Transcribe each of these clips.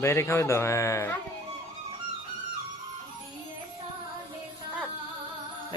বাইরে খাওয়াই দাও। হ্যাঁ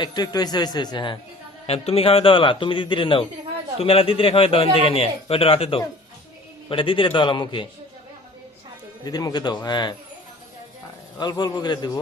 একটু একটু হয়েছে হয়েছে হয়েছে। হ্যাঁ হ্যাঁ তুমি খাওয়াই দাও, তুমি দিদিরে নাও, তুমি এলা দিদিরে খাওয়াই দাও থেকে নিয়ে, ওইটা রাতে দাও, ওইটা দিদিরে দাও মুখে, দিদির মুখে দাও। হ্যাঁ অল্প অল্প করে দিব।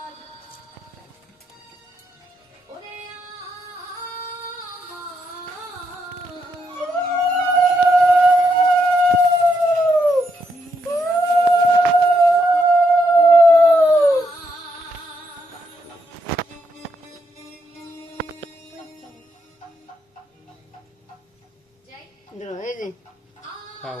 খাও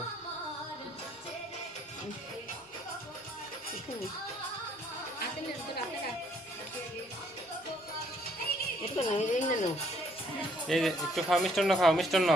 এই যে একটু খাও, মিষ্টান্ন খাও, মিষ্টান্ন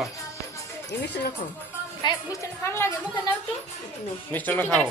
মিষ্টান্ন খাও।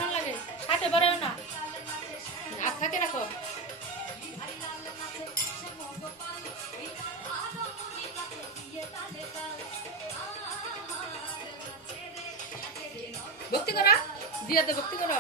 ভক্তি করা দিয়াতে ভক্তি করা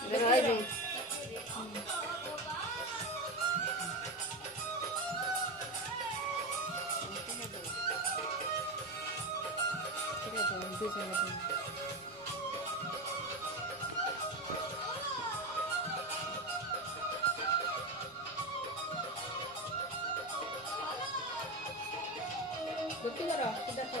ভক্তি করো দেখো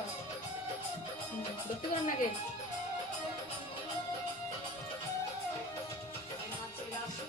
ভক্তি করার নাকি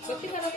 ভক্তি করো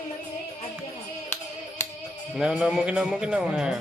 নাও নাও মুখে নাও, মুখে নাও। হ্যাঁ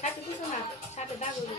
ছাতে দিছো না, ছাতে দাগ হইলো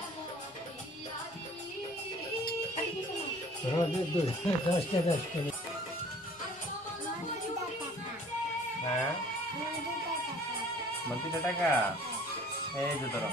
হ্যাঁ মন্ত্রীটা টাকা এই যে ধরো।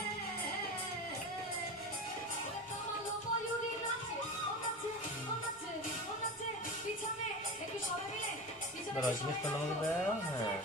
ধরো মিষ্টান্ন মুখে দাও। হ্যাঁ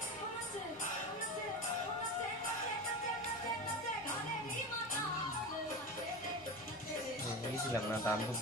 এই দিলাম না, দাম তো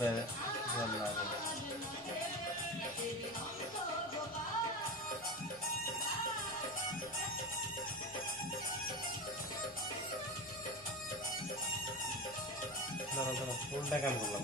ধরো ধরো উল্টা কাম করলাম।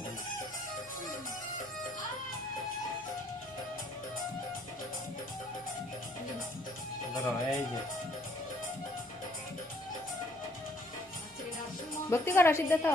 ধরো এই যে ভক্তি করো সিদ্ধার্থ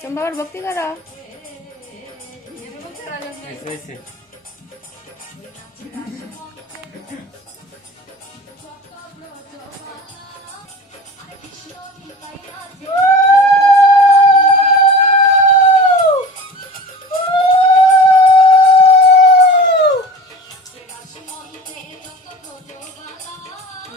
সম্ভাবর ভক্তি করো এসে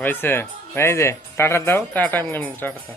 হয়েছে। এই যে টাটা দাও, টাটা এমনি টাটা।